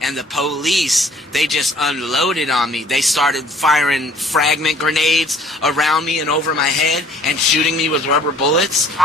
and the police, they just unloaded on me. They started firing fragment grenades around me and over my head and shooting me with rubber bullets. It's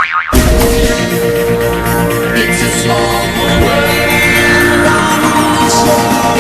a small world.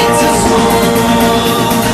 It's a small world.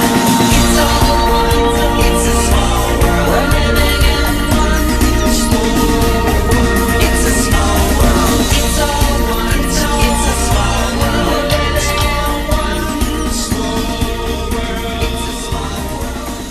It's all one. It's a small world. We're living in one small world. It's a small world. It's all one. It's a small world.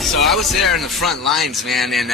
So I was there in the front lines, man, and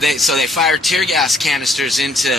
they fired tear gas canisters into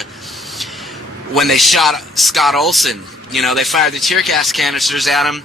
when they shot Scott Olson. You know, they fired the tear gas canisters at him,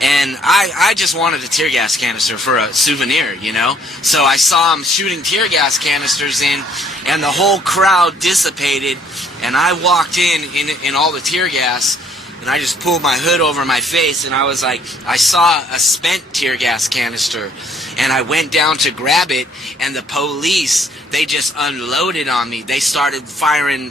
and I just wanted a tear gas canister for a souvenir, you know. So I saw him shooting tear gas canisters in, and the whole crowd dissipated, and I walked in all the tear gas. And I just pulled my hood over my face, and I was like, I saw a spent tear gas canister, and I went down to grab it, and the police, they just unloaded on me. They started firing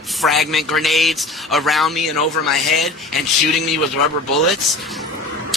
fragment grenades around me and over my head and shooting me with rubber bullets.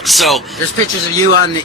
So there's pictures of you on the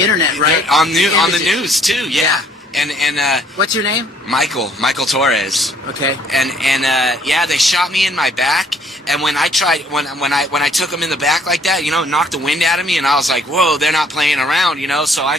internet, right? On the news too, yeah. And what's your name? Michael Torres. Okay. And yeah, they shot me in my back, and when I took them in the back like that, you know, it knocked the wind out of me, and I was like, whoa, they're not playing around, you know. So I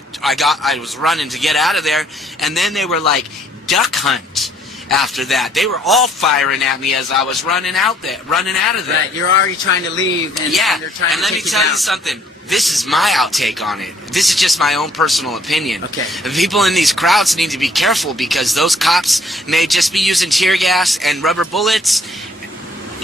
was running to get out of there, and then they were like duck hunt. After that, they were all firing at me as I was running out of there. Right, you're already trying to leave, and yeah. And they're trying and to let me take you tell down. you something. This is my outtake on it. This is just my own personal opinion. Okay. The people in these crowds need to be careful, because those cops may just be using tear gas and rubber bullets,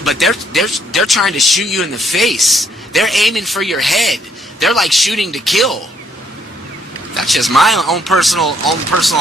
but they're trying to shoot you in the face. They're aiming for your head. They're like shooting to kill. That's just my own personal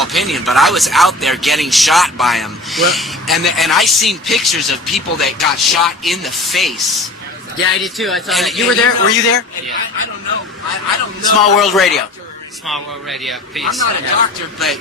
opinion, but I was out there getting shot by them. Well, and I seen pictures of people that got shot in the face. Yeah, I did too. I saw that. You were there? Were you there? Yeah. I don't know. I don't know. Small World Radio. Small World Radio. Peace. I'm not a doctor, but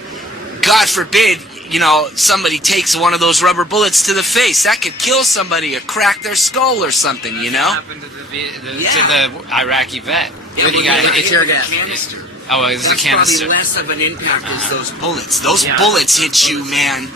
God forbid, you know, somebody takes one of those rubber bullets to the face. That could kill somebody or crack their skull or something, you know? What happened to the Iraqi vet? Yeah, What do you got? hit tear gas. Canister. Oh, it was a That's canister. probably less of an impact as those bullets. Those bullets hit you, man,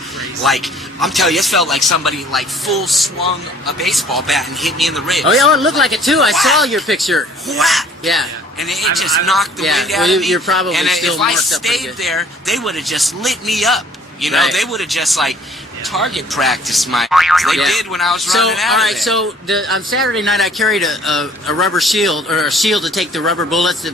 like, I'm telling you, it felt like somebody, like, full swung a baseball bat and hit me in the ribs. Oh yeah, well, it looked like it too. I saw your picture. Whack! Yeah. And it just knocked the wind out well, of me. you're probably and still if I marked up pretty stayed good. there, they would have just lit me up. You know, Right. they would have just, like, target practiced my... They Yeah. did when I was So, running out all right, of there. so on Saturday night I carried a rubber shield, or a shield to take the rubber bullets, the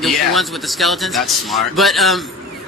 Yeah. ones with the skeletons. That's smart. But,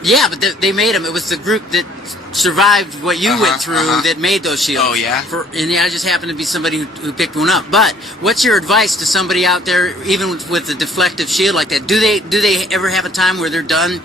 yeah, but they made them. It was the group that survived what you went through that made those shields. Oh, yeah? And yeah, I just happened to be somebody who picked one up. But what's your advice to somebody out there, even with a deflective shield like that? Do they ever have a time where they're done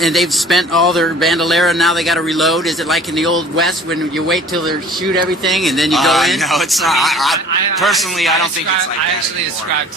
and they've spent all their bandolera and now they got to reload? Is it like in the old West when you wait till they shoot everything and then you go in? No, it's not. Personally, I don't think it's like that. I actually ascribe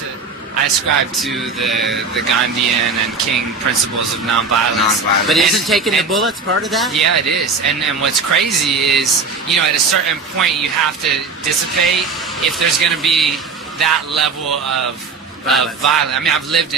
to the Gandhian and King principles of nonviolence. But isn't And- taking the and- bullets part of that? Yeah, it is. And what's crazy is, you know, at a certain point you have to dissipate if there's going to be that level of violence. I mean, I've lived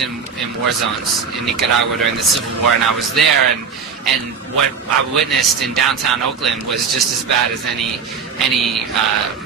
in war zones in Nicaragua during the Civil War, and I was there, and what I witnessed in downtown Oakland was just as bad as any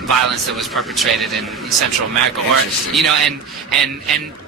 violence that was perpetrated in Central America, or you know, and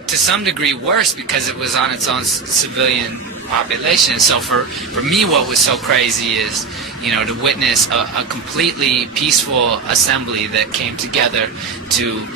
to some degree worse because it was on its own civilian population. So for me, what was so crazy is, you know, to witness a completely peaceful assembly that came together to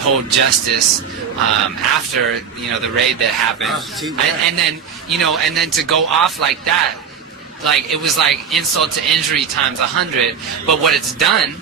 hold justice after, you know, the raid that happened, and then, you know, and then to go off like that, like it was like insult to injury times 100. But what it's done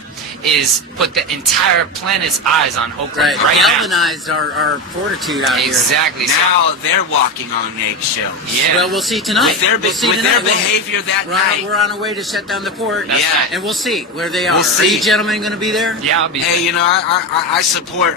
is put the entire planet's eyes on Oakland right now. Galvanized our fortitude out here. Exactly. Now they're walking on eggshells. Yeah. Well, we'll see tonight. With their, We'll see with their tonight. behavior that We're night. on our way to shut down the port. That's right. And we'll see where they are. We'll Are see. you gentlemen going to be there? Yeah, I'll be. Hey, you know, I support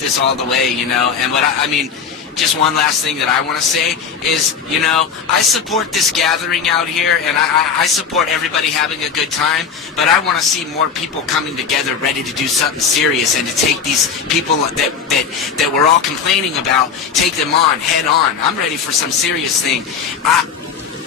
this all the way, you know, and what I mean, just one last thing that I want to say is, you know, I support this gathering out here, and I support everybody having a good time, but I want to see more people coming together ready to do something serious and to take these people that we're all complaining about, take them on, head on. I'm ready for some serious thing.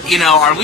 You know,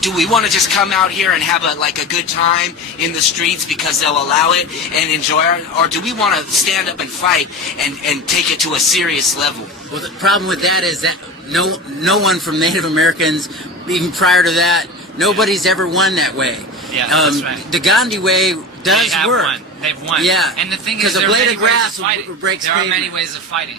do we want to just come out here and have a good time in the streets because they'll allow it and enjoy it, or do we want to stand up and fight and take it to a serious level? Well, the problem with that is that no one from Native Americans, even prior to that, nobody's ever won that way. Yeah, that's right. The Gandhi way does work. They've won. Yeah. And the thing is, a there blade are many of grass ways of fighting. breaks There are pavement. many ways of fighting.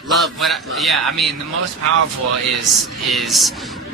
Love. Yeah, I mean, the most powerful is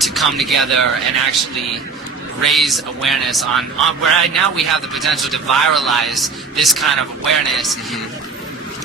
to come together and actually raise awareness on where right now we have the potential to viralize this kind of awareness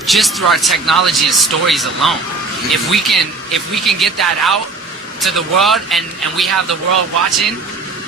just through our technology and stories alone. If we can get that out to the world and we have the world watching,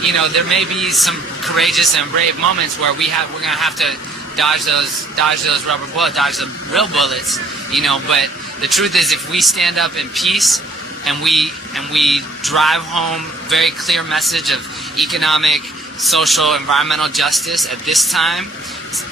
you know, there may be some courageous and brave moments where we're gonna have to dodge those rubber bullets, dodge the real bullets, you know. But the truth is, if we stand up in peace and we drive home very clear message of economic, social, environmental justice at this time,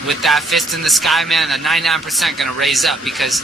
with that fist in the sky, man, the 99% gonna raise up, because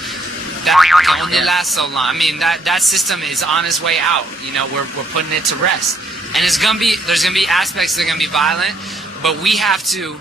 that can only last so long. I mean, that system is on its way out. You know, we're putting it to rest, and there's gonna be aspects that are gonna be violent, but we have to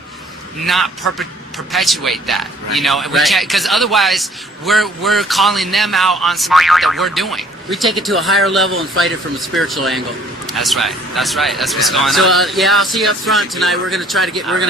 not perpetuate that. Right. You know, and we can't, because otherwise we're calling them out on something that we're doing. We take it to a higher level and fight it from a spiritual angle. That's right. That's what's going on. So I'll see you up front tonight. We're gonna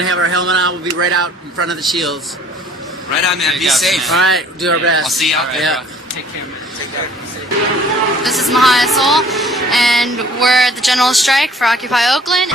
have our helmet on. We'll be right out in front of the shields. Right on, man. Be safe. All right, do our best. I'll see you out there. Yeah. Take care. This is Mahana Soul, and we're at the general strike for Occupy Oakland.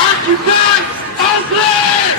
Occupy Oakland!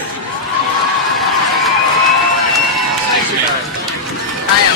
Hiya,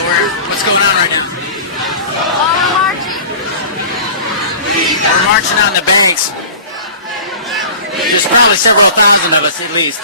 what's going on right now? We're marching on the banks. There's probably several thousand of us at least.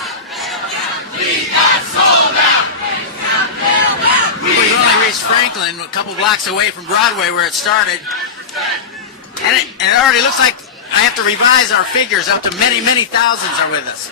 We've only reached Franklin, a couple blocks away from Broadway where it started. And it already looks like I have to revise our figures. Up to many, many thousands are with us.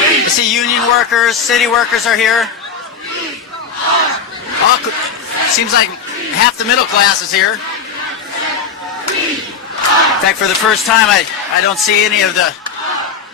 You see union workers, city workers are here. Seems like half the middle class is here. In fact, for the first time, I don't see any of the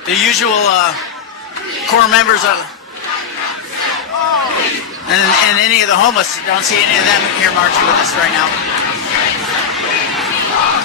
usual core members of, and any of the homeless. Don't see any of them here marching with us right now.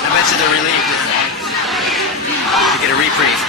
I bet you they're relieved to get a reprieve.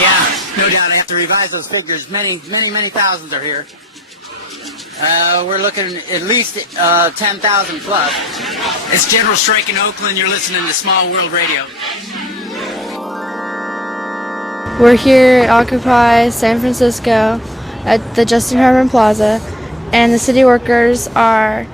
Yeah, no doubt I have to revise those figures. Many thousands are here. We're looking at least 10,000 plus. It's General Strike in Oakland. You're listening to Small World Radio. We're here at Occupy San Francisco at the Justin Harmon Plaza, and the city workers are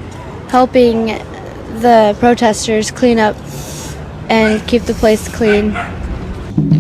helping the protesters clean up and keep the place clean.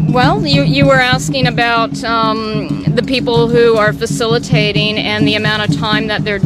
Well, you were asking about the people who are facilitating and the amount of time that they're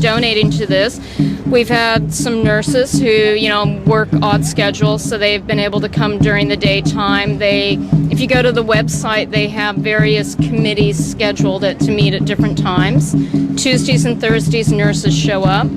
donating to this. We've had some nurses who, work odd schedules, so they've been able to come during the daytime. If you go to the website, they have various committees scheduled to meet at different times. Tuesdays and Thursdays, nurses show up.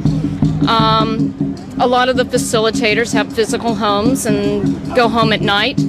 A lot of the facilitators have physical homes and go home at night.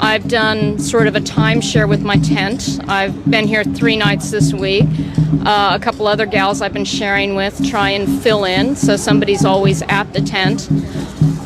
I've done sort of a timeshare with my tent. I've been here 3 nights this week. A couple other gals I've been sharing with try and fill in, so somebody's always at the tent.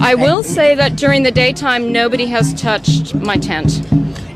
I will say that during the daytime, nobody has touched my tent.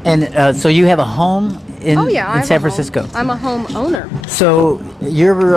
And so you have a home in San Francisco? I'm a home owner. So you're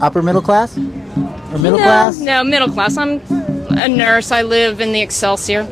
upper middle class? Or middle class? No, middle class. I'm a nurse. I live in the Excelsior.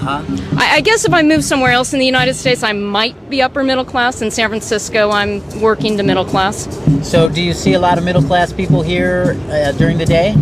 I guess if I move somewhere else in the United States, I might be upper middle class. In San Francisco, I'm working to middle class. So do you see a lot of middle class people here during the day?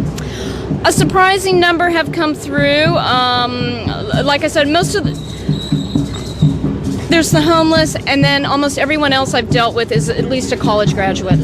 A surprising number have come through. Like I said, there's the homeless, and then almost everyone else I've dealt with is at least a college graduate.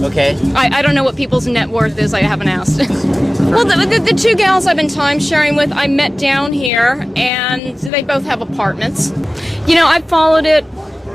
Okay. I don't know what people's net worth is. I haven't asked. Well, the two gals I've been time sharing with, I met down here, and they both have apartments. You know, I followed it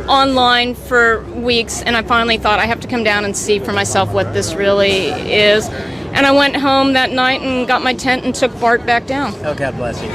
online for weeks, and I finally thought I have to come down and see for myself what this really is. And I went home that night and got my tent and took Bart back down. Oh, God bless you.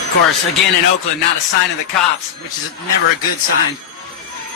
Of course, again in Oakland, not a sign of the cops, which is never a good sign,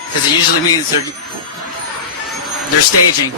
because it usually means they're staging.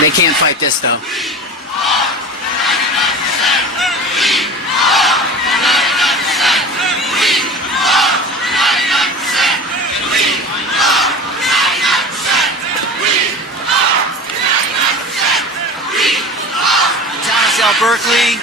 They can't fight this, though. Berkeley,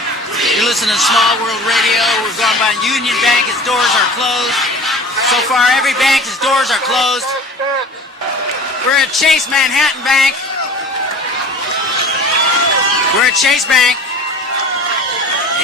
you're listening to Small World Radio. We're going by Union Bank. Its doors are closed. So far, every bank, its doors are closed. We're at Chase Manhattan Bank. We're at Chase Bank.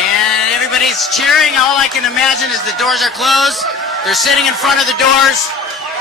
And everybody's cheering. All I can imagine is the doors are closed. They're sitting in front of the doors.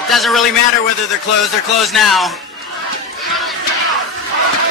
It doesn't really matter whether they're closed. They're closed now.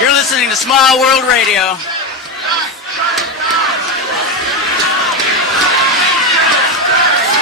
You're listening to Small World Radio.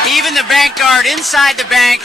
Even the bank guard inside the bank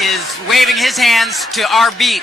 is waving his hands to our beat.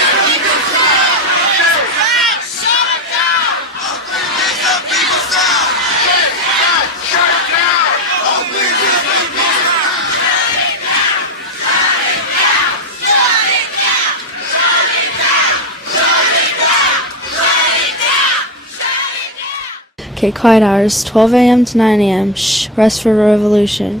Okay, quiet hours, 12 a.m. to 9 a.m. Shh, rest for revolution.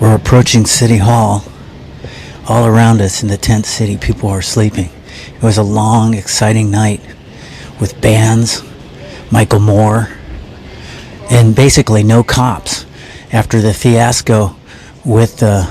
We're approaching City Hall. All around us in the tent city, people are sleeping. It was a long, exciting night with bands, Michael Moore, and basically no cops after the fiasco with the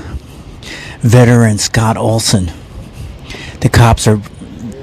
veteran Scott Olson. The cops are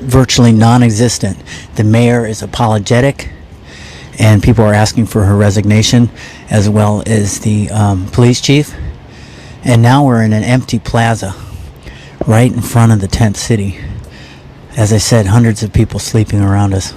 virtually non-existent. The mayor is apologetic, and people are asking for her resignation, as well as the police chief. And now we're in an empty plaza right in front of the tent city. As I said, hundreds of people sleeping around us.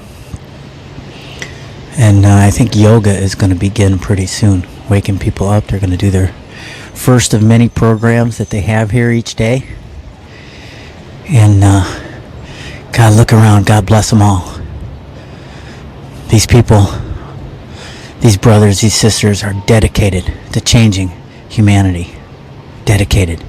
And I think yoga is going to begin pretty soon, waking people up. They're going to do their first of many programs that they have here each day. And God, look around. God bless them all. These people, these brothers, these sisters are dedicated to changing humanity. Dedicated.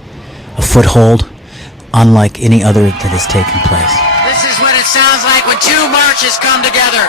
A foothold unlike any other that has taken place. This is what it sounds like when two marches come together.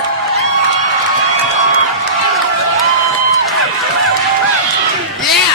Yeah!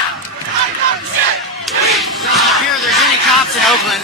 Doesn't appear there's any cops in Oakland.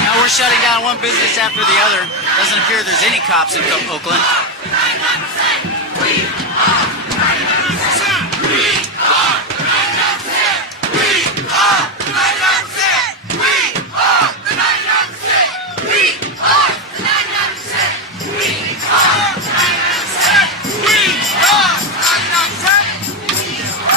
Now we're shutting down one business after the other. Doesn't appear there's any cops in Oakland.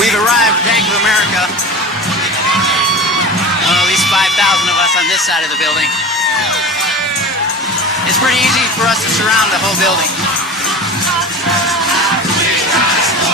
We've arrived at Bank of America. At least 5,000 of us on this side of the building. it's pretty easy for us to surround the whole building.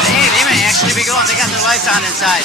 Hey, they may actually be going. They got their lights on inside.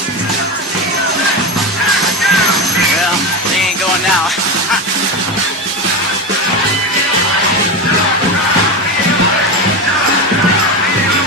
Well, they ain't going now.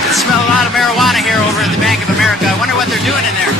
I smell a lot of marijuana here over at the Bank of America. I wonder what they're doing in there.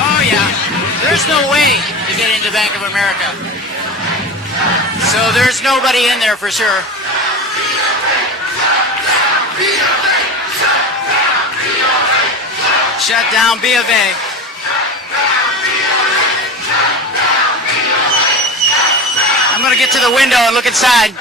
Oh yeah, there's no way to get into Bank of America. So there's nobody in there for sure. Shut down B of A. I'm gonna get to the window and look inside.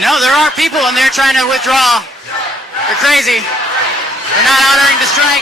No, there are people in there trying to withdraw. They're crazy. They're not honoring the strike.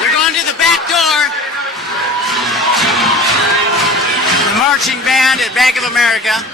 They're going to the back door. The marching band at Bank of America.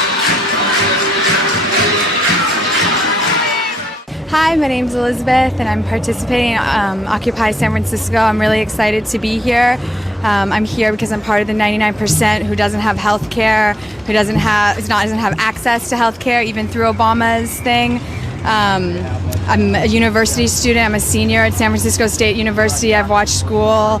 Hi, my name's Elizabeth and I'm participating in Occupy San Francisco. I'm really excited to be here. I'm here because I'm part of the 99% who doesn't have health care, who doesn't have access to health care even through Obama's thing. I'm a university student. I'm a senior at San Francisco State University. I've watched school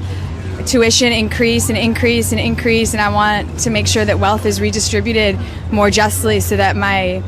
tuition increase and increase and increase, and I want to make sure that wealth is redistributed more justly so that my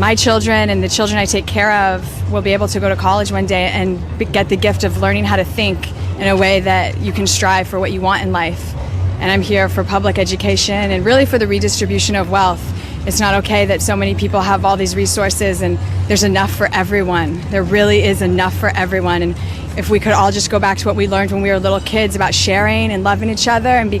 children and the children I take care of will be able to go to college one day and get the gift of learning how to think in a way that you can strive for what you want in life. And I'm here for public education and really for the redistribution of wealth. It's not okay that so many people have all these resources and there's enough for everyone. There really is enough for everyone. And if we could all just go back to what we learned when we were little kids about sharing and loving each other and be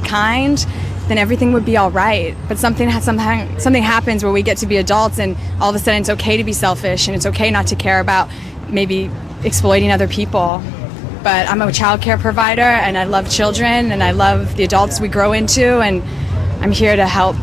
kind, then everything would be all right. But something happens where we get to be adults and all of a sudden it's okay to be selfish and it's okay not to care about maybe exploiting other people. But I'm a child care provider and I love children and I love the adults we grow into, and I'm here to help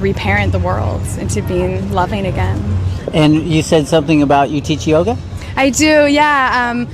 reparent the world into being loving again. And you said something about you teach yoga? I do, yeah.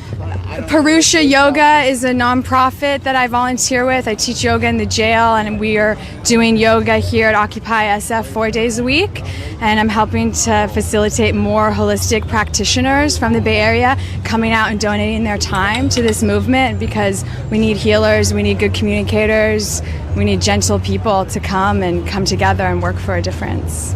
Purusha Yoga is a nonprofit that I volunteer with. I teach yoga in the jail, and we are doing yoga here at Occupy SF 4 days a week. And I'm helping to facilitate more holistic practitioners from the Bay Area coming out and donating their time to this movement, because we need healers, we need good communicators, we need gentle people to come together and work for a difference.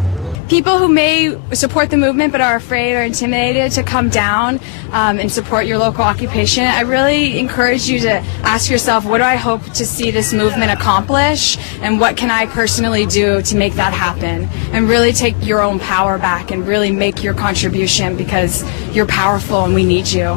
People who may support the movement but are afraid or intimidated to come down and support your local occupation, I really encourage you to ask yourself, what do I hope to see this movement accomplish, and what can I personally do to make that happen? And really take your own power back and really make your contribution, because you're powerful and we need you.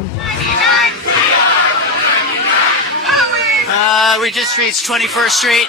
We just reached 21st Street,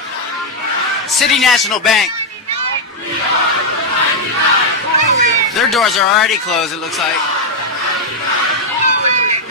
City National Bank. Their doors are already closed, it looks like.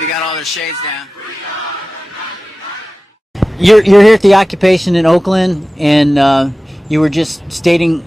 They got all their shades down. You're here at the occupation in Oakland, and you were just stating,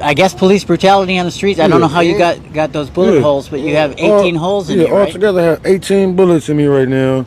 I guess, police brutality on the streets. I don't know how you got those bullet holes, but you have 18 holes in you, right? Altogether I have 18 bullets in me right now.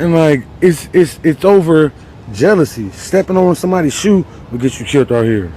And like, it's over jealousy. Stepping on somebody's shoe will get you killed out here.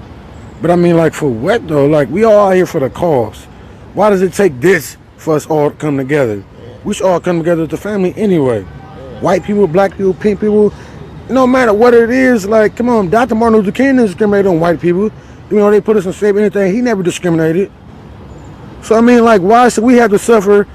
But I mean, like, for what though? Like, we all out here for the cause. Why does it take this for us all to come together? We should all come together as a family anyway. White people, black people, pink people, no matter what it is. Like, come on, Dr. Martin Luther King didn't discriminate on white people. You know, they put us in slavery, anything. He never discriminated. So I mean, like, why should we have to suffer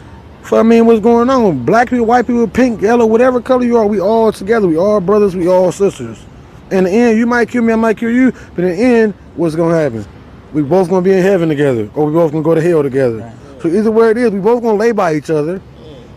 for, I mean, what's going on? Black people, white people, pink, yellow, whatever color you are, we all together. We all brothers, we all sisters. In the end, you might kill me, I might kill you, but in the end, what's gonna happen? We both gonna be in heaven together, or we both gonna go to hell together. Right. So either way it is, we both gonna lay by each other.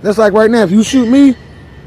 That's like right now, if you shoot me,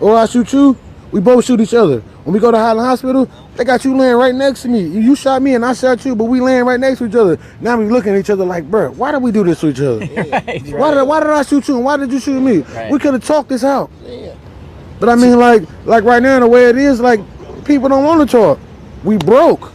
or I shoot you, We both shoot each other. When we go to Highland Hospital, they got you laying right next to me. You shot me and I shot you, but we laying right next to each other. Now we looking at each other like, bro, why did we do this to each other? Why did I shoot you and why did you shoot me? Right. We could have talked this out. But I mean, like right now, the way it is, like, people don't want to talk. We broke.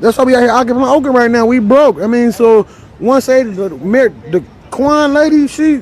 That's why we out here occupying Oakland right now. We broke. I mean, so once the Quan lady, she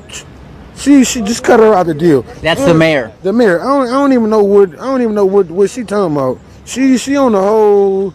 just cut her out the deal. That's the mayor. The mayor. I don't even know what she talking about. She on the whole.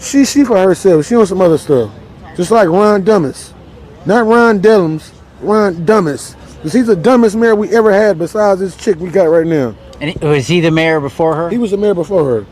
She for herself. She on some other stuff. Just like Ron Dummis, not Ron Dellums. Ron Dummis. Because he's the dumbest mayor we ever had besides this chick we got right now. And was he the mayor before her? He was the mayor before her.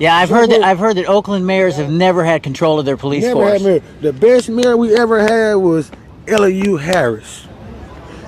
Yeah, I've heard that Oakland mayors have never had control of their police force. Never had mayor. The best mayor we ever had was Elihu Harris.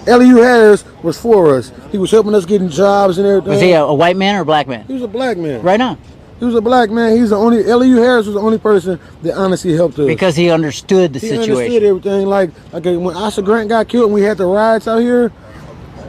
Elihu Harris was for us. He was helping us getting jobs and everything. Was he a white man or a black man? He was a black man. Right on. He was a black man. Elihu Harris was the only person that honestly helped us. Because he understood the situation. He understood everything. Like when Asa Grant got killed and we had the riots out here,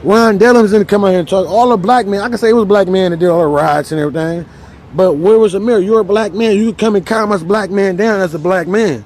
Ron Dellums didn't come out here and talk. All the black men, I can say it was a black man that did all the riots and everything. But where was the mayor? You're a black man. You could come and calm us black man down as a black man.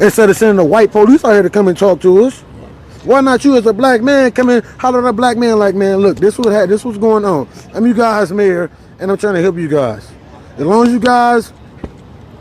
Instead of sending the white police out here to come and talk to us. Why not you as a black man come and holler at a black man like, man, look, this was going on. I'm you guys' mayor, and I'm trying to help you guys. As long as you guys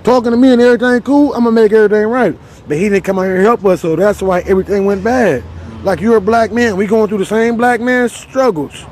talking to me and everything cool, I'm going to make everything right. But he didn't come out here and help us, so that's why everything went bad. Like, you're a black man. We going through the same black man's struggles.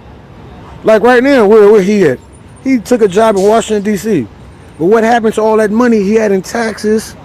Like right now, where he at? He took a job in Washington, D.C. But what happened to all that money he had in taxes,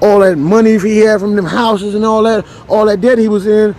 all that money he had from them houses and all that debt he was in?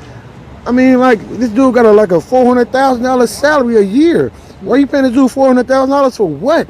I mean, like, this dude got a $400,000 salary a year. Why you paying this dude $400,000 for what?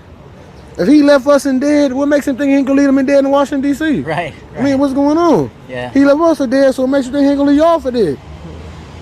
If he left us in dead, what makes him think he ain't gonna leave him in dead in Washington, D.C.? Right. I mean, what's going on? Yeah. He left us for dead, so it makes you think he ain't gonna leave y'all for dead.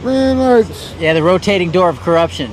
Man, like... Yeah, the rotating door of corruption.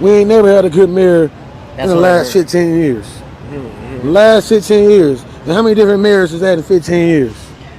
We ain't never had a good mayor in the last 15 years. Last 15 years. And how many different mayors has had in 15 years?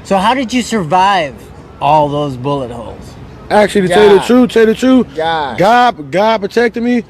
So how did you survive all those bullet holes? Actually, to tell you the truth, God protected me.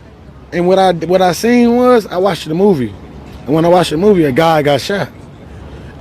And what I seen was, I watched the movie. And when I watched the movie, a guy got shot.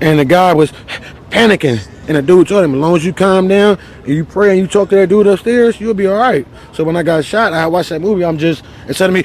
And the guy was panicking. And the dude told him, as long as you calm down and you pray and you talk to that dude upstairs, you'll be all right. So when I got shot, I watched that movie, I'm just, instead of me,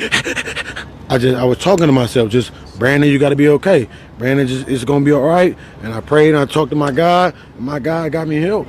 I was talking to myself, just, Brandon, you got to be okay. Brandon, it's going to be all right. And I prayed and I talked to my God, and my God got me help.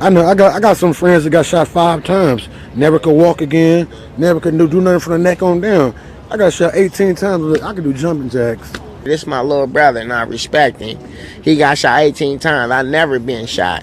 I know I got some friends that got shot 5 times. Never could walk again. Never could do nothing from the neck on down. I got shot 18 times. I could do jumping jacks. This my little brother, and I respect him. He got shot 18 times. I never been shot.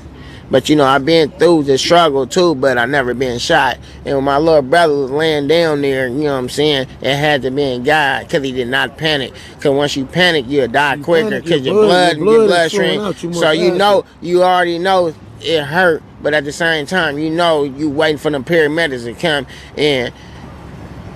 But, you know, I've been through the struggle, too, but I never been shot. And when my little brother was laying down there, you know what I'm saying, it had to be in God, because he did not panic. Because once you panic, you'll die quicker, because your bloodstream. So you already know it hurt, but at the same time, you know you waiting for them paramedics to come in.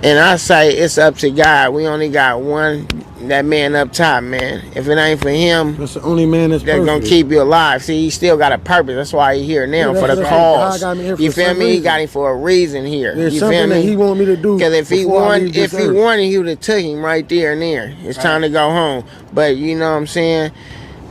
And I say it's up to God. We only got one, that man up top, man. If it ain't for him, that's the only man that's gonna keep you alive. See, he still got a purpose. That's why he here now, for the cause. You feel me? He got him for a reason here. There's you something feel me? that he want me to do. Because if he wanted, he would have took him right there and there. It's time to go home. But you know what I'm saying?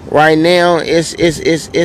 Right now, it's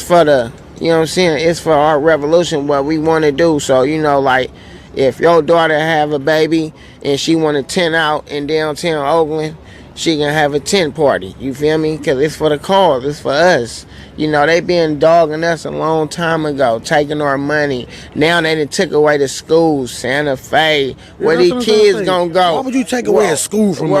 for the, you know what I'm saying? It's for our revolution, what we want to do. So, you know, like, if your daughter have a baby and she want to tent out in downtown Oakland, she can have a tent party. You feel me? Because it's for the cause. It's for us. You know, they been dogging us a long time ago, taking our money. Now they done took away the schools, Santa Fe. Where these kids gonna go? Why would you take away a school from where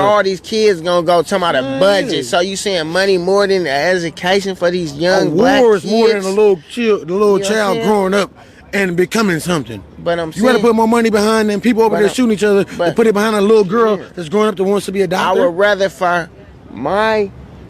us? all these kids gonna go? Talking about a budget. So you saying money more than the education for these young black kids? War is more than the little child growing up and becoming something. But you gotta put more money behind them people over there shooting each other and put it behind a little girl that's growing up that wants to be a doctor. I would rather for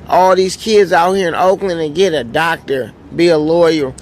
all these kids out here in Oakland and get a doctor, be a lawyer,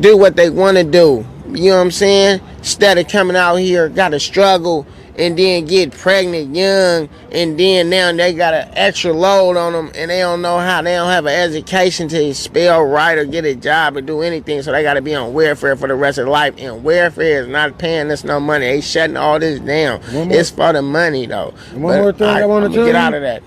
do what they want to do. You know what I'm saying? Instead of coming out here, gotta struggle and then get pregnant young, and then now they got an extra load on them, and they don't know how, they don't have an education to spell right or get a job or do anything, so they got to be on welfare for the rest of their life, and welfare is not paying us no money. They shutting all this down. It's for the money, though. One more thing I want to tell you. Get out of that.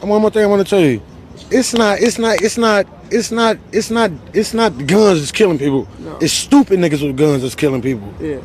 One more thing I want to tell you. It's not guns that's killing people. No. It's stupid niggas with guns that's killing people. Yeah.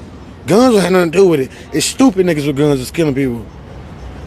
Guns don't have nothing to do with it. It's stupid niggas with guns that's killing people.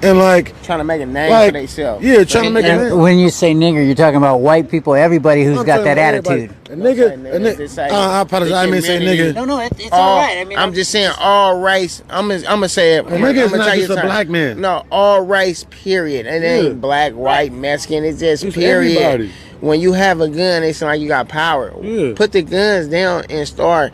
And like trying to make a name for themselves. Yeah, trying to make a name. When you say nigger, you're talking about white people, everybody who's got that attitude. A nigga, I apologize, I didn't say nigga. No, it's all right. I mean, I'm just saying all race. I'm gonna say it. A nigga is not just a black man. No, all race, period. And it ain't black, white, Mexican. It's just period. Everybody. When you have a gun, it's like you got power. Yeah. Put the guns down and start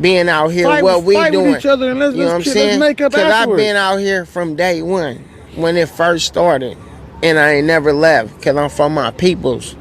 being out here. Fight what we doing? With each other and let's, you know what I'm saying? Because I've been out here from day one when it first started, and I ain't never left because I'm from my peoples.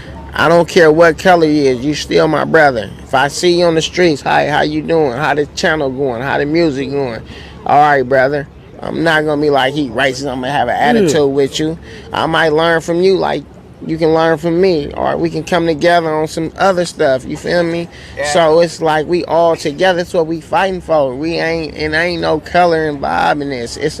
I don't care what color you is, you still my brother. If I see you on the streets, hi, how you doing? How the channel going? How the music going? All right, brother. I'm not gonna be like he racist. I'm gonna have an attitude with you. I might learn from you like you can learn from me, or we can come together on some other stuff. You feel me? Yeah. So it's like we all together. That's what we fighting for. We ain't no color involved in this. It's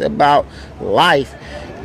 about life.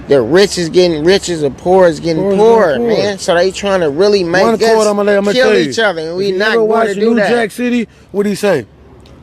The rich is getting richer, the poor is getting poorer, man. So they trying to really make us kill each other, and we not going to do that. New Jack City, what do he say?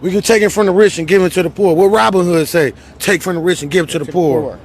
We can take it from the rich and give it to the poor. What Robin Hood say? Take from the rich and give it to the poor.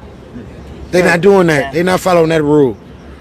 They not doing that. They not following that rule.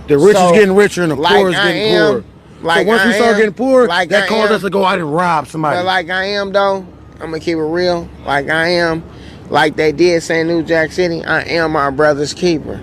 The rich is getting richer and the poor is getting poorer. So once we start getting poor, that caused us to go out and rob somebody. But like I am, though, I'm going to keep it real. Like I am, like they did say in New Jack City, I am my brother's keeper.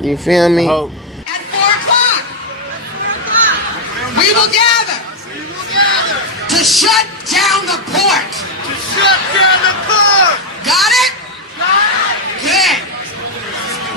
You feel me? At 4 o'clock, we will gather to shut down the port. Got it? Good.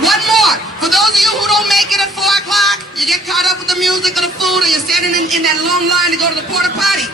One more. For those of you who don't make it at 4 o'clock, you get caught up with the music or the food, or you're standing in that long line to go to the porta potty.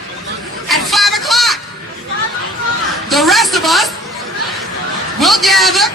At 5 o'clock, the rest of us will gather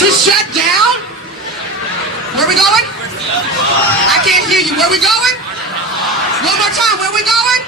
to shut down. Where we going? I can't hear you. Where we going? One more time. Where we going?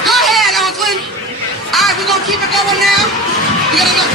Go ahead, Oakland. All right, we're going to keep it going now. We got to go.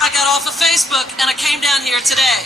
I got off of Facebook and I came down here today.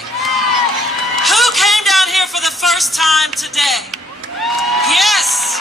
Who came down here for the first time today? Yes!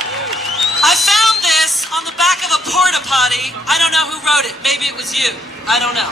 I found this on the back of a porta potty. I don't know who wrote it. Maybe it was you. I don't know.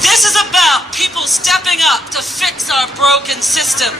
This is about people stepping up to fix our broken system.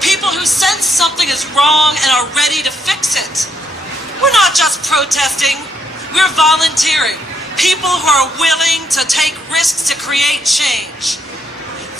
People who sense something is wrong and are ready to fix it. We're not just protesting. We're volunteering. People who are willing to take risks to create change.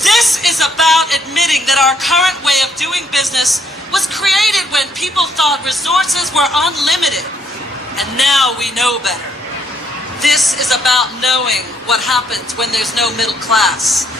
This is about admitting that our current way of doing business was created when people thought resources were unlimited, and now we know better. This is about knowing what happens when there's no middle class.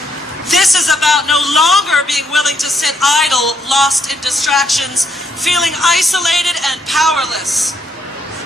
This is about no longer being willing to sit idle, lost in distractions, feeling isolated and powerless.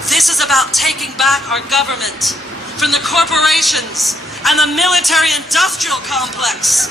This is about taking back our government from the corporations and the military-industrial complex.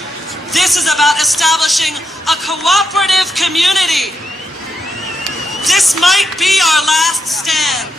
This is about establishing a cooperative community. This might be our last stand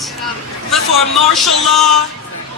before martial law,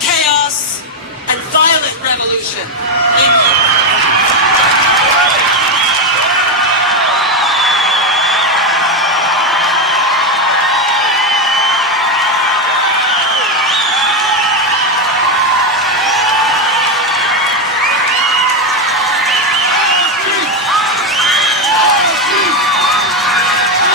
chaos, and violent revolution. Thank you.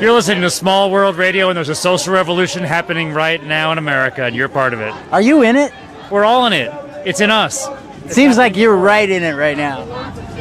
You're listening to Small World Radio, and there's a social revolution happening right now in America, and you're part of it. Are you in it? We're all in it. It's in us. Seems like you're right in it right now.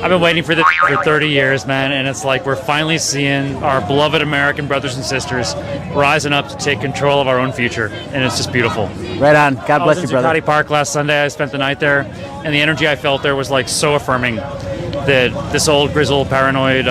I've been waiting for this for 30 years, man, and it's like we're finally seeing our beloved American brothers and sisters rising up to take control of our own future, and it's just beautiful. Right on. God bless you, brother. I was in Zuccotti Park last Sunday. I spent the night there, and the energy I felt there was like so affirming that this old grizzled, paranoid,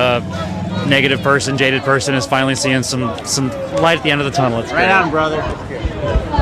negative person, jaded person is finally seeing some light at the end of the tunnel. It's right on, brother.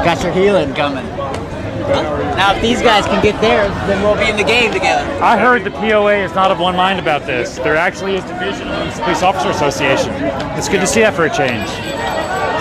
Got your healing coming. Now, if these guys can get theirs, then we'll be in the game together. I heard the POA is not of one mind about this. There actually is division amongst the Police Officer Association. It's good to see that for a change.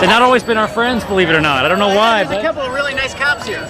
They've not always been our friends, believe it or not. I don't know why. There's a couple of really nice cops here.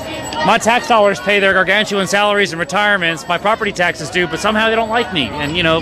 My tax dollars pay their gargantuan salaries and retirements. My property taxes do, but somehow they don't like me. And, you know,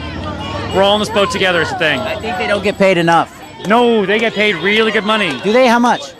we're all in this boat together is the thing. I think they don't get paid enough. No, they get paid really good money. Do they? How much?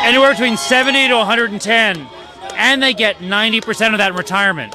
Anywhere between 70 to 110, and they get 90% of that in retirement.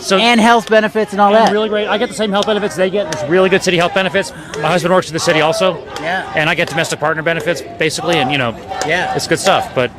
So and health benefits and all that. Really great. I get the same health benefits they get. It's really good city health benefits. My husband works for the city also. Yeah. And I get domestic partner benefits basically, and yeah, it's good stuff. But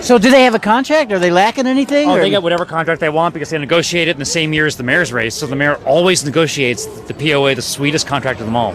so do they have a contract? Are they lacking anything? Oh, they get whatever contract they want because they negotiate it in the same year as the mayor's race. So the mayor always negotiates the POA, the sweetest contract of them all.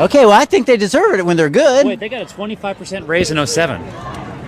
Okay, well I think they deserve it when they're good. Wait, they got a 25% raise in 07.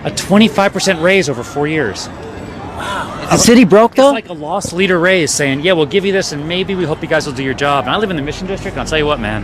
A 25% raise over 4 years. Wow. Is the city broke though? It's like a lost leader raise saying, yeah, we'll give you this and maybe we hope you guys will do your job. And I live in the Mission District, and I'll tell you what, man,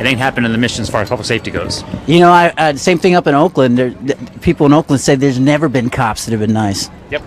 it ain't happening in the Mission as far as public safety goes. You know, same thing up in Oakland. People in Oakland say there's never been cops that have been nice. Yep.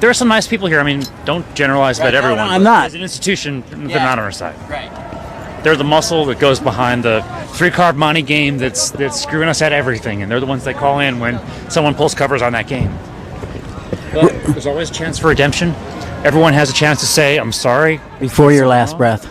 There are some nice people here. I mean, don't generalize about everyone. No, I'm not. As an institution, they're not on our side. Right. They're the muscle that goes behind the 3-card money game that's screwing us at everything, and they're the ones that call in when someone pulls covers on that game. But there's always a chance for redemption. Everyone has a chance to say, I'm sorry. Before your last breath.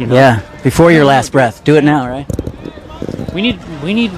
Yeah, before your last breath. Do it now, right? We need,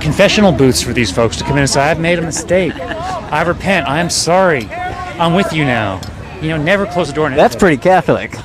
confessional booths for these folks to come in and say, I've made a mistake. I repent. I am sorry. I'm with you now. Never close the door. That's pretty Catholic.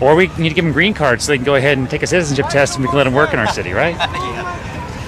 Or we need to give them green cards so they can go ahead and take a citizenship test and we can let them work in our city, right?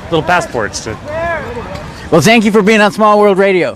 Little passports. Well, thank you for being on Small World Radio.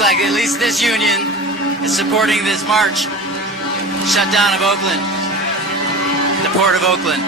Like at least this union is supporting this march. Shutdown of Oakland, the port of Oakland.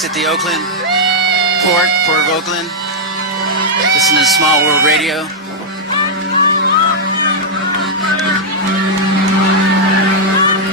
folks at the Oakland Port of Oakland. Listen to Small World Radio.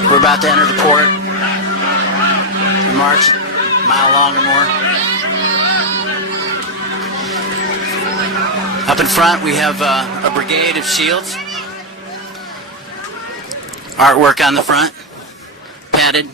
We're about to enter the port. We march a mile long or more. Up in front, we have a brigade of shields. Artwork on the front, padded,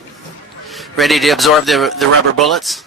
ready to absorb the rubber bullets.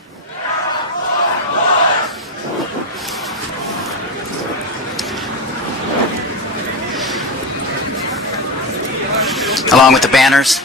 Along with the banners.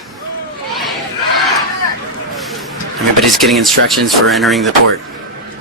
Everybody's getting instructions for entering the port.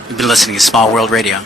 You've been listening to Small World Radio.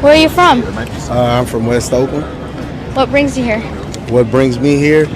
Where are you from? I'm from West Oakland. What brings you here? What brings me here?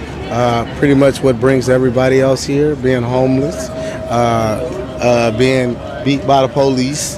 Pretty much what brings everybody else here, being homeless, being beat by the police,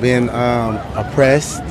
being oppressed.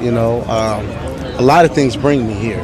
You know, a lot of things bring me here.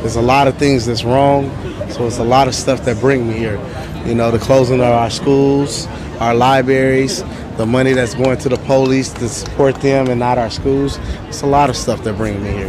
There's a lot of things that's wrong, so it's a lot of stuff that bring me here. You know, the closing of our schools, our libraries, the money that's going to the police to support them and not our schools. It's a lot of stuff that bring me here.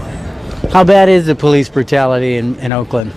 How bad is the police brutality in Oakland?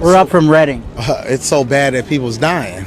We're up from Reading. It's so bad that people's dying.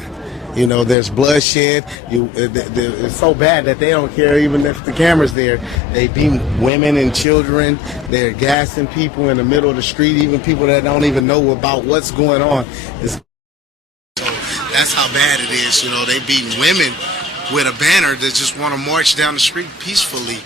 You know, there's bloodshed. It's so bad that they don't care even if the camera's there. They beat women and children. They're gassing people in the middle of the street, even people that don't even know about what's going on. So that's how bad it is. You know, they beat women with a banner that just want to march down the street peacefully,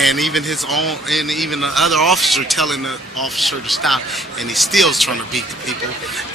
and even his own, and even the other officer telling the officer to stop, and he still is trying to beat the people.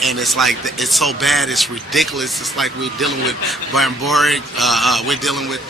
And it's like, it's so bad, it's ridiculous. It's like we're dealing with barbaric, we're dealing with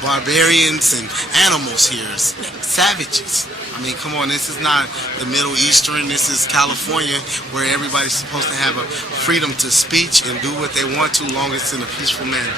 barbarians and animals here, savages. I mean, come on, this is not the Middle Eastern, this is California, where everybody's supposed to have a freedom to speech and do what they want to, long as it's in a peaceful manner.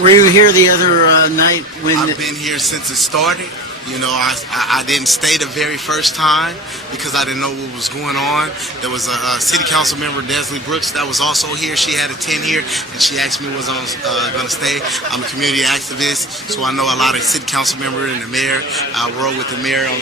Were you here the other night when... I've been here since it started. You know, I didn't stay the very first time because I didn't know what was going on. There was a city council member, Desley Brooks, that was also here. She had a tent here, and she asked me was I was going to stay. I'm a community activist, so I know a lot of city council members and the mayor. I worked with the mayor on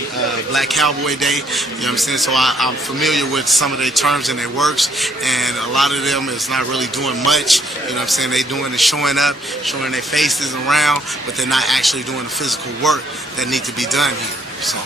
Black Cowboy Day, you know what I'm saying? So I'm familiar with some of their terms and their works, and a lot of them is not really doing much, you know what I'm saying? They doing is showing up, showing their faces around, but they're not actually doing the physical work that need to be done here. So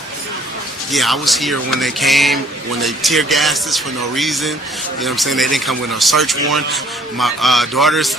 yeah, I was here when they came, when they tear gassed us for no reason. You know what I'm saying? They didn't come with no search warrant. My daughter's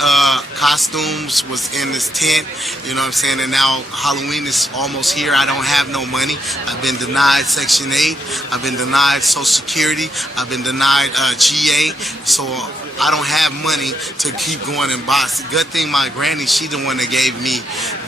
costumes was in this tent, you know what I'm saying? And now Halloween is almost here. I don't have no money. I've been denied Section 8. I've been denied Social Security. I've been denied GA. So I don't have money to keep going and buy. It's a good thing my granny, she the one that gave me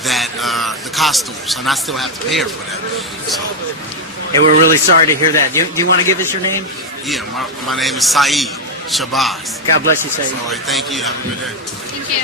that the costumes, and I still have to pay her for that. So. Hey, we're really sorry to hear that. Do you want to give us your name? Yeah, my name is Saeed Shabazz. God bless you, Saeed. All right, thank you. Have a good day. Thank you.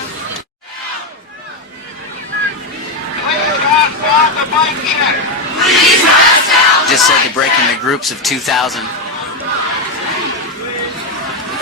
Just said to break into groups of 2,000.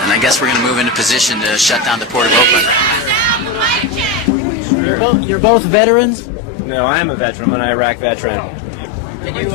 And I guess we're going to move into position to shut down the Port of Oakland. You're both veterans? No, I am a veteran. I'm an Iraq veteran. Can you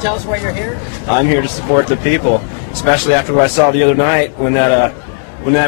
tell us why you're here? I'm here to support the people, especially after what I saw the other night when that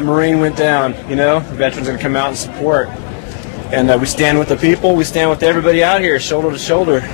Marine went down. You know, the veterans are going to come out and support. And we stand with the people. We stand with everybody out here, shoulder to shoulder.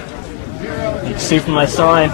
You can see from my sign.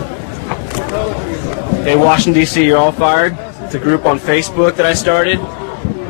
Hey, Washington, D.C., you're all fired. It's a group on Facebook that I started.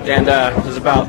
And there's about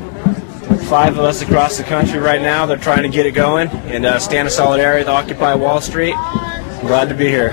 5 of us across the country right now. They're trying to get it going and stand in solidarity with Occupy Wall Street. I'm glad to be here.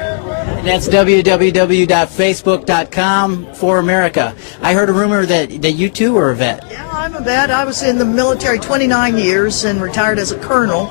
And that's www.facebook.com for America. I heard a rumor that you too were a vet. Yeah, I'm a vet. I was in the military 29 years and retired as a colonel.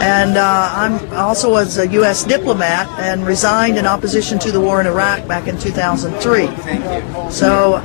And I'm also was a U.S. diplomat and resigned in opposition to the war in Iraq back in 2003. So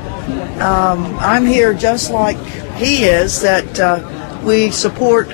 I'm here just like he is, that we support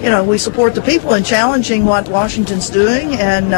the people in challenging what Washington's doing, and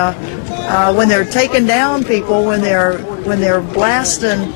when they're taking down people, when they're blasting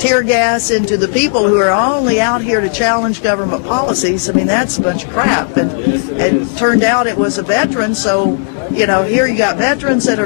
tear gas into the people who are only out here to challenge government policies. I mean, that's a bunch of crap. And it turned out it was a veteran, so here you got veterans that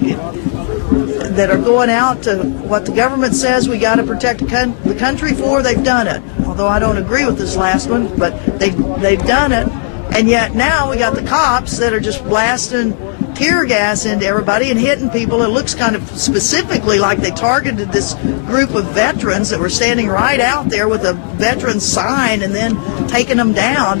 are going out to what the government says we got to protect the country for. They've done it. Although I don't agree with this last one, but they've done it. And yet now we got the cops that are just blasting tear gas into everybody and hitting people. It looks kind of specifically like they targeted this group of veterans that were standing right out there with a veteran sign and then taking them down.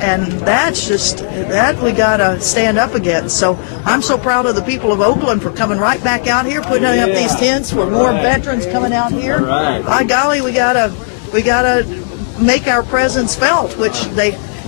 And that's just, that we got to stand up against. So I'm so proud of the people of Oakland for coming right back out here, putting up these tents for more veterans coming out here. By golly, we gotta make our presence felt, which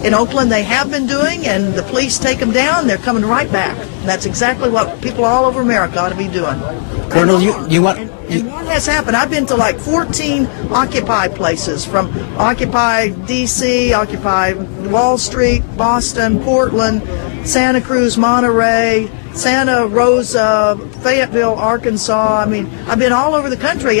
in Oakland they have been doing, and the police take them down, they're coming right back. And that's exactly what people all over America ought to be doing. Colonel, you want... And what has happened? I've been to like 14 Occupy places, from Occupy DC, Occupy Wall Street, Boston, Portland, Santa Cruz, Monterey, Santa Rosa, Fayetteville, Arkansas. I mean, I've been all over the country,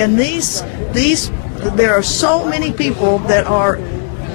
and there are so many people that are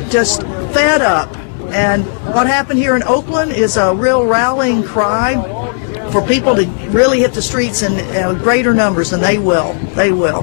just fed up. And what happened here in Oakland is a real rallying cry for people to really hit the streets in greater numbers, and they will. They will.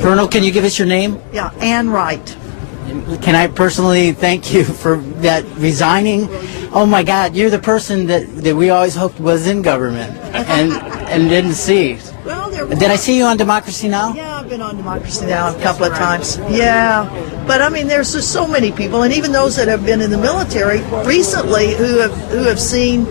Colonel, can you give us your name? Yeah, Ann Wright. Can I personally thank you for that resigning? Oh my God, you're the person that we always hoped was in government and didn't see. Well, did I see you on Democracy Now? Yeah, I've been on Democracy Now a couple of times. Yeah, but I mean, there's just so many people, and even those that have been in the military recently who have seen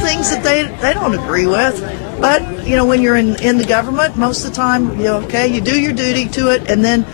things that they don't agree with. But when you're in the government, most of the time, you do your duty to it, and then,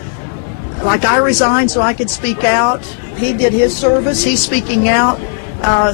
like, I resigned so I could speak out. He did his service. He's speaking out. A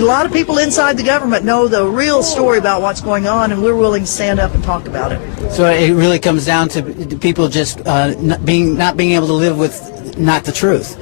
lot of people inside the government know the real story about what's going on, and we're willing to stand up and talk about it. So it really comes down to people just not being able to live with not the truth.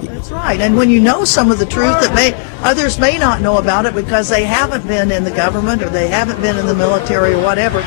That's right. And when you know some of the truth that others may not know about it because they haven't been in the government or they haven't been in the military or whatever,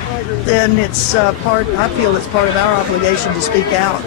then it's I feel it's part of our obligation to speak out.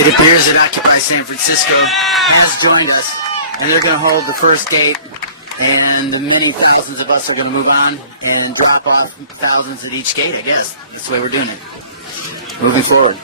It appears that Occupy San Francisco has joined us, and they're going to hold the first gate, and the many thousands of us are going to move on and drop off thousands at each gate, I guess. That's the way we're doing it. Moving forward.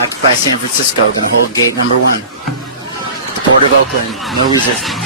Occupy San Francisco, going to hold gate number 1. The Port of Oakland, no resistance.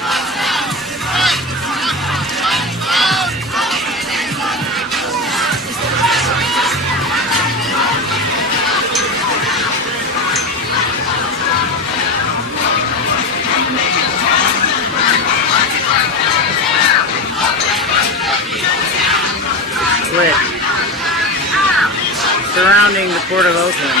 Surrounding the Port of Oakland.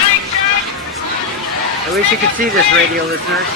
I wish you could see this, radio listeners.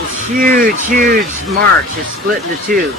This huge, huge march is split into two.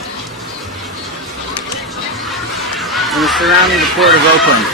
And it's surrounding the Port of Oakland.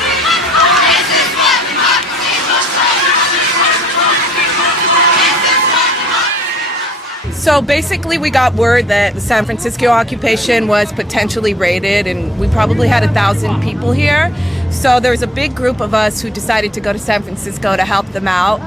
So basically we got word that the San Francisco occupation was potentially raided, and we probably had 1,000 people here. So there was a big group of us who decided to go to San Francisco to help them out.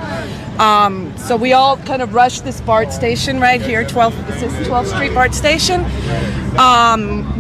So we all kind of rushed this BART station right here, 12th Street BART station.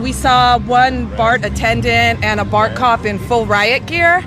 We saw one BART attendant and a BART cop in full riot gear.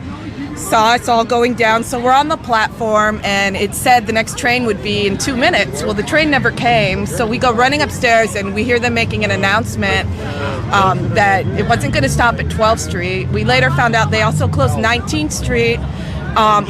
Saw us all going down, so we're on the platform, and it said the next train would be in 2 minutes. Well, the train never came, so we go running upstairs, and we hear them making an announcement that it wasn't going to stop at 12th Street. We later found out they also closed 19th Street,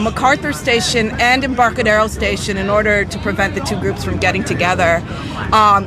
MacArthur Station, and Embarcadero Station in order to prevent the two groups from getting together.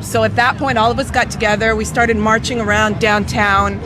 So at that point, all of us got together. We started marching around downtown.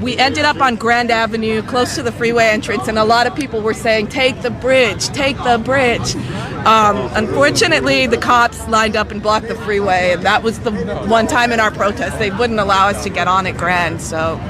We ended up on Grand Avenue, close to the freeway entrance, and a lot of people were saying, "Take the bridge, take the bridge." Unfortunately, the cops lined up and blocked the freeway, and that was the one time in our protest they wouldn't allow us to get on at Grand, so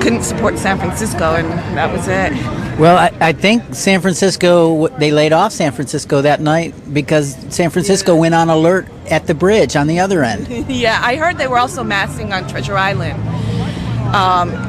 couldn't support San Francisco, and that was it. Well, I think San Francisco, they laid off San Francisco that night because San Francisco went on alert at the bridge on the other end. Yeah, I heard they were also massing on Treasure Island.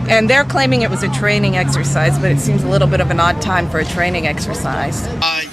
And they're claiming it was a training exercise, but it seems a little bit of an odd time for a training exercise.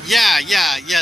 Yeah.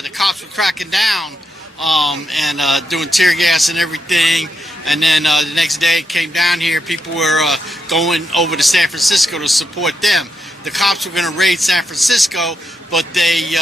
The cops were cracking down and doing tear gas and everything. And then the next day it came down here. People were going over to San Francisco to support them. The cops were going to raid San Francisco, but they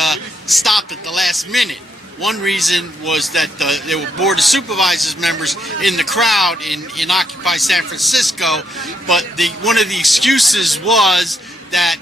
stopped at the last minute. One reason was that there were Board of Supervisors members in the crowd in Occupy San Francisco, but one of the excuses was that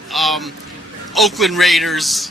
Oakland Raiders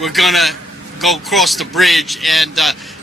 were going to go across the bridge and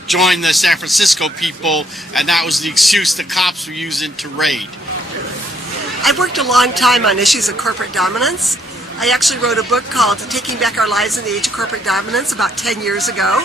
join the San Francisco people, and that was the excuse the cops were using to raid. I've worked a long time on issues of corporate dominance. I actually wrote a book called Taking Back Our Lives in the Age of Corporate Dominance about 10 years ago.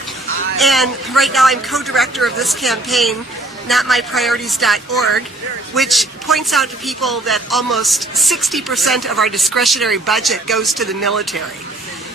And right now I'm co-director of this campaign, NotMyPriorities.org, which points out to people that almost 60% of our discretionary budget goes to the military.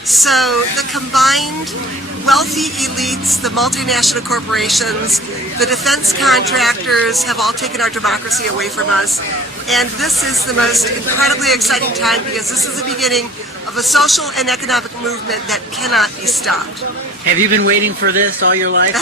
So the combined wealthy elites, the multinational corporations, the defense contractors have all taken our democracy away from us. And this is the most incredibly exciting time because this is the beginning of a social and economic movement that cannot be stopped. Have you been waiting for this all your life?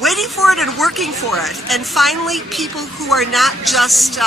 Waiting for it and working for it. And finally, people who are not just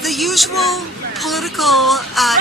the usual political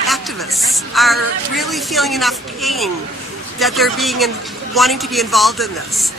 activists are really feeling enough pain that they're wanting to be involved in this.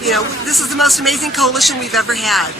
You know, this is the most amazing coalition we've ever had.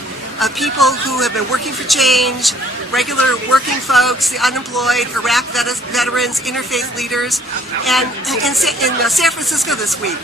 People who have been working for change, regular working folks, the unemployed, Iraq veterans, interfaith leaders. And in San Francisco this week,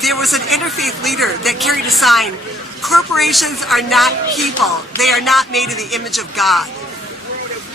there was an interfaith leader that carried a sign, "Corporations are not people. They are not made in the image of God.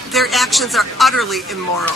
Their actions are utterly immoral."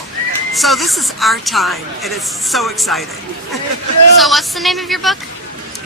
So this is our time, and it's so exciting. So what's the name of your book?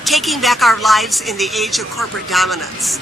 Taking Back Our Lives in the Age of Corporate Dominance.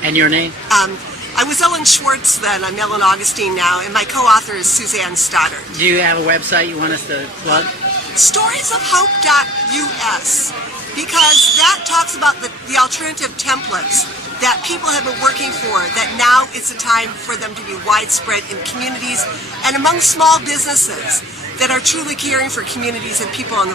And your name? I was Ellen Schwartz then. I'm Ellen Augustine now, and my co-author is Suzanne Stoddard. Do you have a website you want us to plug? Storiesofhope.us, because that talks about the alternative templates that people have been working for, that now it's a time for them to be widespread in communities and among small businesses that are truly caring for communities and people on the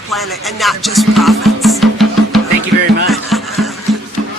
planet and not just profits. Thank you very much.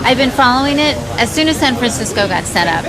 I've been following it as soon as San Francisco got set up.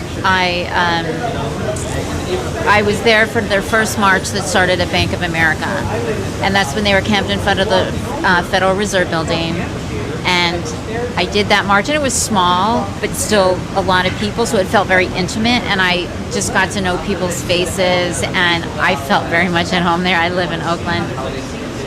I was there for their first march that started at Bank of America, and that's when they were camped in front of the Federal Reserve Building. And I did that march, and it was small, but still a lot of people, so it felt very intimate, and I just got to know people's faces, and I felt very much at home there. I live in Oakland.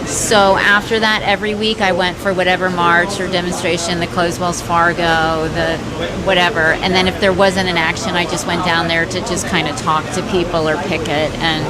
So after that, every week I went for whatever march or demonstration, the closed Wells Fargo, the whatever. And then if there wasn't an action, I just went down there to just kind of talk to people or picket. And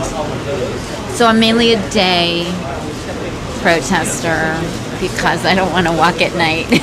so I'm mainly a day protester because I don't want to walk at night.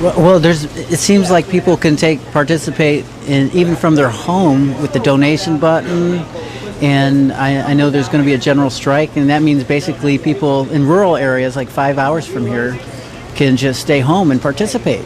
Well, it seems like people can participate in even from their home with the donation button. And I know there's going to be a general strike, and that means basically people in rural areas like 5 hours from here can just stay home and participate.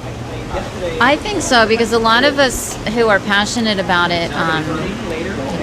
I think so, because a lot of us who are passionate about it,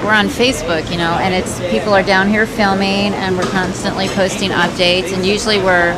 we're on Facebook, you know, and it's people are down here filming, and we're constantly posting updates, and usually we're,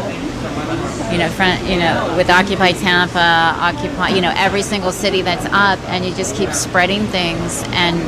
you know, with Occupy Tampa, Occupy, you know, every single city that's up, and you just keep spreading things, and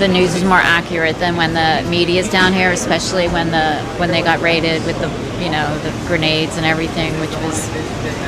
the news is more accurate than when the media is down here, especially when they got raided with the, you know, the grenades and everything, which was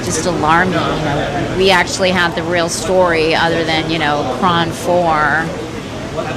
just alarming. You know, we actually had the real story other than, you know, Cron 4.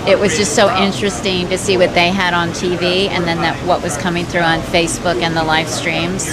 It was just so interesting to see what they had on TV, and then what was coming through on Facebook and the live streams.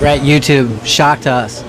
Right, YouTube shocked us.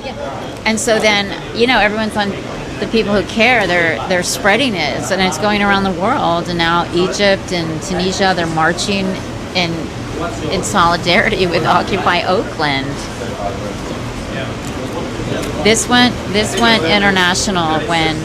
And so then, you know, everyone's on, the people who care, they're spreading it, and it's going around the world. And now Egypt and Tunisia, they're marching in solidarity with Occupy Oakland. This went international when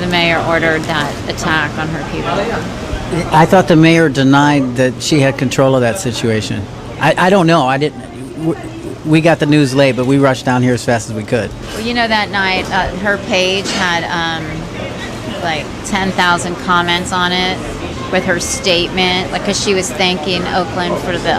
the mayor ordered that attack on her people. I thought the mayor denied that she had control of that situation. I don't know. I didn't. We got the news late, but we rushed down here as fast as we could. Well, you know, that night, her page had like 10,000 comments on it with her statement, like, because she was thanking Oakland for the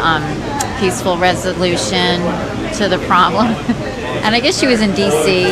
peaceful resolution to the problem. And I guess she was in D.C.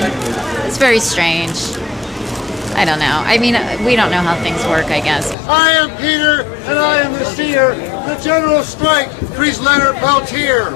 It's very strange. I don't know. I mean, we don't know how things work, I guess. I am Peter, and I am the seer. The general strike frees Leonard Peltier.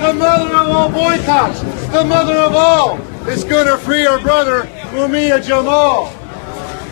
The mother of all boycotts, the mother of all, is going to free her brother, Mumia Jamal.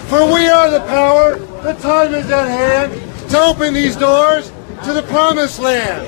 For we are the power, the time is at hand to open these doors to the promised land.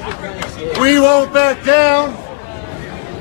We won't back down,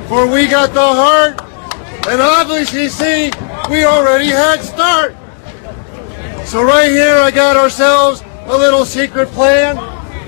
for we got the heart, and obviously see, we already had start. So right here I got ourselves a little secret plan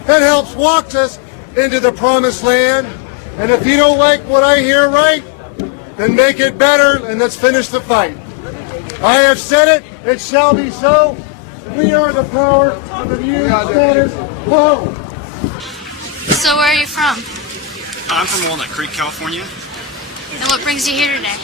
that helps walk us into the promised land. And if you don't like what I hear right, then make it better, and let's finish the fight. I have said it, it shall be so. We are the power of the new status quo. So where are you from? I'm from Walnut Creek, California. And what brings you here today?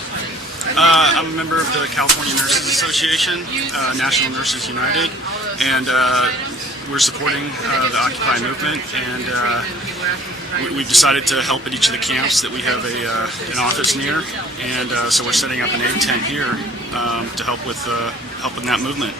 I'm a member of the California Nurses Association, National Nurses United, and we're supporting the Occupy movement, and we've decided to help at each of the camps that we have an office near, and so we're setting up an aid tent here to help with that movement.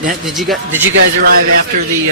Yeah, did you guys arrive after the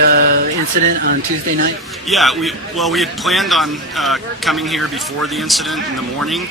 incident on Tuesday night? Yeah, we had planned on coming here before the incident in the morning,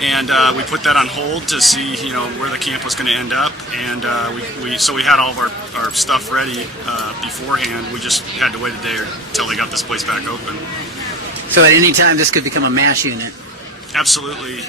and we put that on hold to see, you know, where the camp was going to end up, and so we had all of our stuff ready beforehand. We just had to wait a day until they got this place back open. So at any time this could become a MASH unit? Absolutely.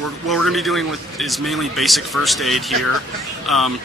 What we're going to be doing is mainly basic first aid here,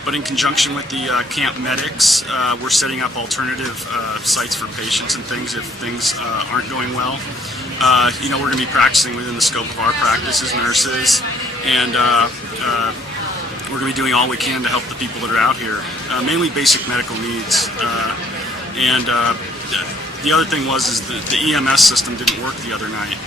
but in conjunction with the camp medics, we're setting up alternative sites for patients and things if things aren't going well. You know, we're going to be practicing within the scope of our practice as nurses, and we're going to be doing all we can to help the people that are out here, mainly basic medical needs. The other thing was the EMS system didn't work the other night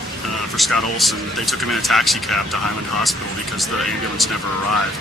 for Scott Olson. They took him in a taxi cab to Highland Hospital because the ambulance never arrived.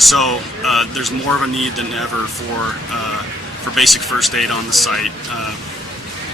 So there's more of a need than ever for basic first aid on the site.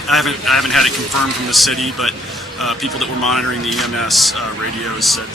I haven't had it confirmed from the city, but people that were monitoring the EMS radios said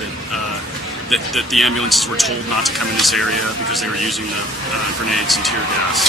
that the ambulances were told not to come in this area because they were using the grenades and tear gas.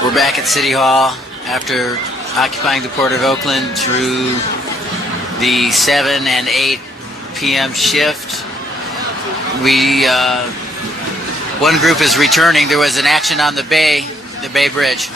We're back at City Hall after occupying the Port of Oakland through the 7 and 8 p.m. shift. One group is returning. There was an action on the Bay Bridge.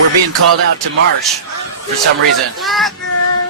We're being called out to march for some reason.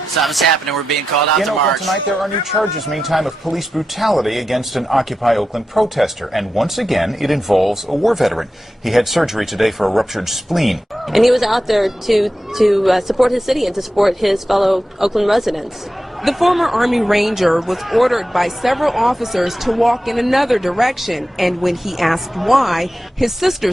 Something's happening. We're being called out to march. Tonight there are new charges, meantime, of police brutality against an Occupy Oakland protester. And once again, it involves a war veteran. He had surgery today for a ruptured spleen. And he was out there to support his city and to support his fellow Oakland residents. The former Army Ranger was ordered by several officers to walk in another direction, and when he asked why, his sister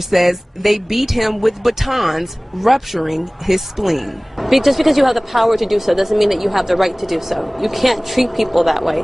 says they beat him with batons, rupturing his spleen. Just because you have the power to do so doesn't mean that you have the right to do so. You can't treat people that way.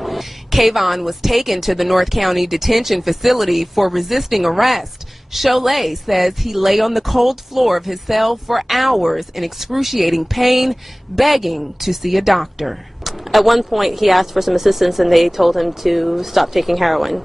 Kayvon was taken to the North County Detention Facility for resisting arrest. Cholet says he lay on the cold floor of his cell for hours in excruciating pain, begging to see a doctor. At one point, he asked for some assistance and they told him to stop taking heroin.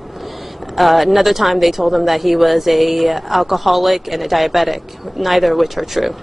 Another time, they told him that he was an alcoholic and a diabetic, neither of which are true.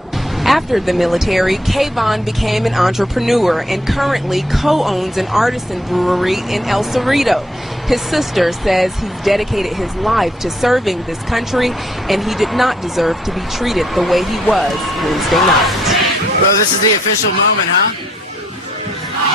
After the military, Kayvon became an entrepreneur and currently co-owns an artisan brewery in El Cerrito. His sister says he's dedicated his life to serving this country and he did not deserve to be treated the way he was Wednesday night. Well, this is the official moment, huh?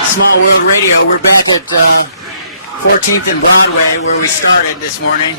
Small World Radio. We're back at 14th and Broadway where we started this morning.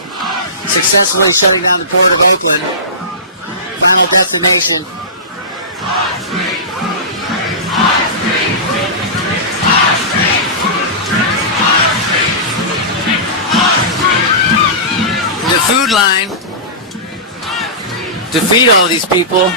Successfully shutting down the port of Oakland. Final destination. The food line to feed all these people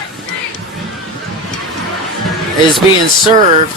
is being served.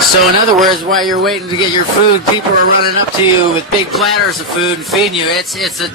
So in other words, while you're waiting to get your food, people are running up to you with big platters of food and feeding you. It's a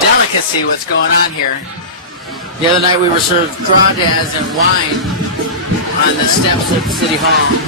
delicacy what's going on here. The other night we were served crawdads and wine on the steps of City Hall.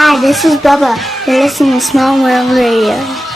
Hi, this is Bubba. You're listening to Small World Radio.